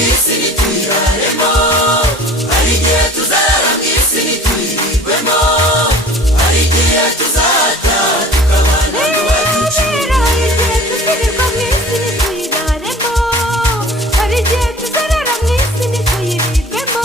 mwisi nitwiraremo, hari igihe tuzarara mwisi nitwirirwemo, hari igihe tuzata tukabana n'uwaducunguye. Hari igihe tuzirirwa mwisi nitwiraremo, hari igihe tuzarara mwisi nitwirirwemo,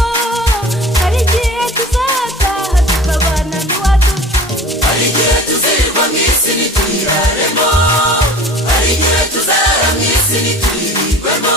hari igihe tuzata tukabana n'uwaducunguye. Hari igihe tuzirirwa mwisi nitwiraremo, hari igihe tuzarara mwisi nitwirirwemo,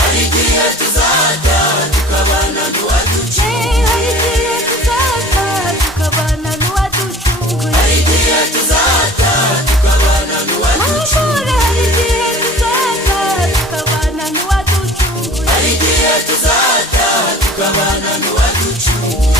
hari igihe tuzata tukabana n'uwaducunguye. Hari igihe tuzata tukabana n'uwaducunguye. Hari igihe tuzata tukabana n'uwaducunguye. Hari igihe tuzata tukabana n'uwaducunguye. Hari igihe tuzata tukabana n'uwaducunguye.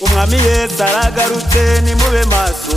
Umwami Yesu aragarutse nimube maso,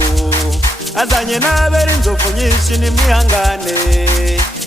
azanye n'abera inzovu nyinshi nimwihangane,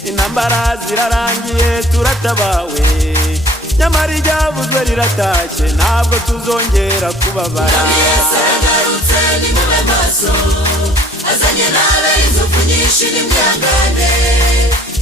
intambara zirarangiye turatabawe, nyamara iryavuzwe riratashye ntabwo tuzongera kubabara. Umwami Yesu aragarutse nimube maso, azanye n'abera inzovu nyinshi nimwihangane,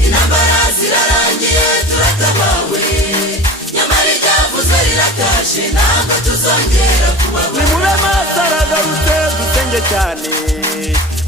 intambara zirarangiye turatabawe, nyamara iryavuzwe riratashye ntabwo tuzongera kubabara. Nimube maso aragarutse dusenge cyane,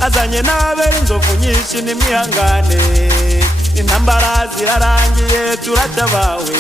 azanye n'abera inzovu nyinshi nimwihangane, intambara zirarangiye turatabawe,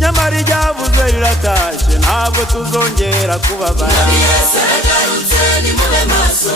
nyamara iryavuzwe riratashye ntabwo tuzongera kubabara. Umwami Yesu aragarutse nimube maso,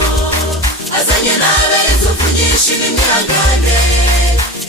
azanye n'abera inzovu nyinshi nimwihangane,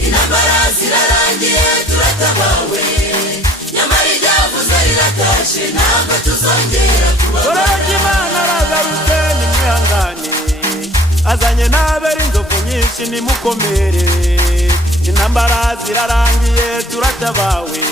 intambara zirarangiye turatabawe, nyamara iryavuzwe riratashye ntabwo tuzongera kubabara. Dore Imana aragarutse nimwihangane, azanye n'abera inzovu nyinshi nimukomere, intambara zirarangiye turatabawe,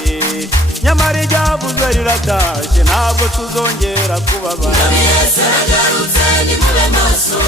nyamara iryavuzwe riratashye ntabwo tuzongera kubabara. Umwami Yesu aragarutse nimube maso,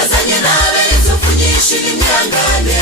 azanye n'abera inzovu nyinshi nimwihangane,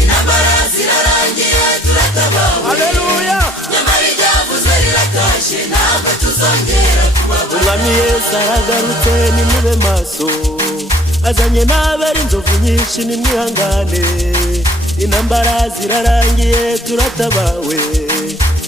intambara zirarangiye turatabawe. Haleluya! Nyamara iryavuzwe riratashye ntabwo tuzongera kubabara. Umwami Yesu aragarutse nimube maso, azanye n'abera inzovu nyinshi nimwihangane, intambara zirarangiye turatabawe,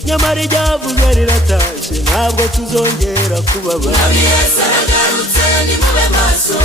nyamara iryavuzwe riratashye ntabwo tuzongera kubabara. Umwami Yesu aragarutse nimube maso,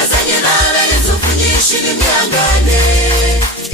azanye n'abera inzovu nyinshi nimwihangane,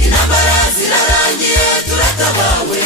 intambara zirarangiye turatabawe,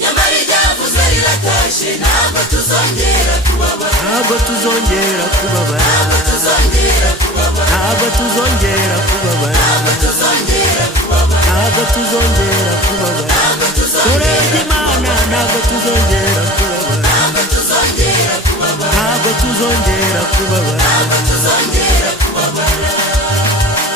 nyamara iryavuzwe riratashye ntabwo tuzongera kubabara. Ntabwo tuzongera kubabara. Ntabwo tuzongera kubabara. Ntabwo tuzongera kubabara. Ntabwo tuzongera kubabara. Ntabwo tuzongera kubabara. Ntabwo tuzongera Turebe Imana ntabwo tuzongera kubabara. Ntabwo tuzongera kubabara. Ntabwo tuzongera kubabara. Ntabwo tuzongera kubabara.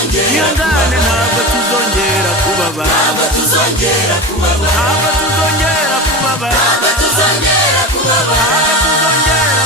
tuzongera ihangane ntabwo tuzongera kubabara ntabwo tuzongera kubabara ntabwo tuzongera kubabara ntabwo tuzongera kubabara ntabwo tuzongera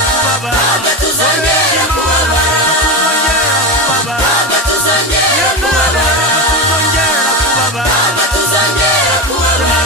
kubabara ntabwo tuzongera kubabara ntabwo tuzongera kubabara ntabwo tuzongera kubabara ntabwo tuzongera kubabara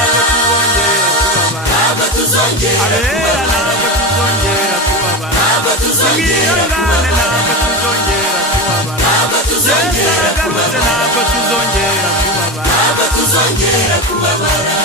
ntabwo tuzongera abera ntabwo tuzongera kubabara ntabwo tuzongera mwihangane ntabwo tuzongera kubabara ntabwo tuzongera agarutse ntabwo tuzongera kubabara ntabwo tuzongera kubabara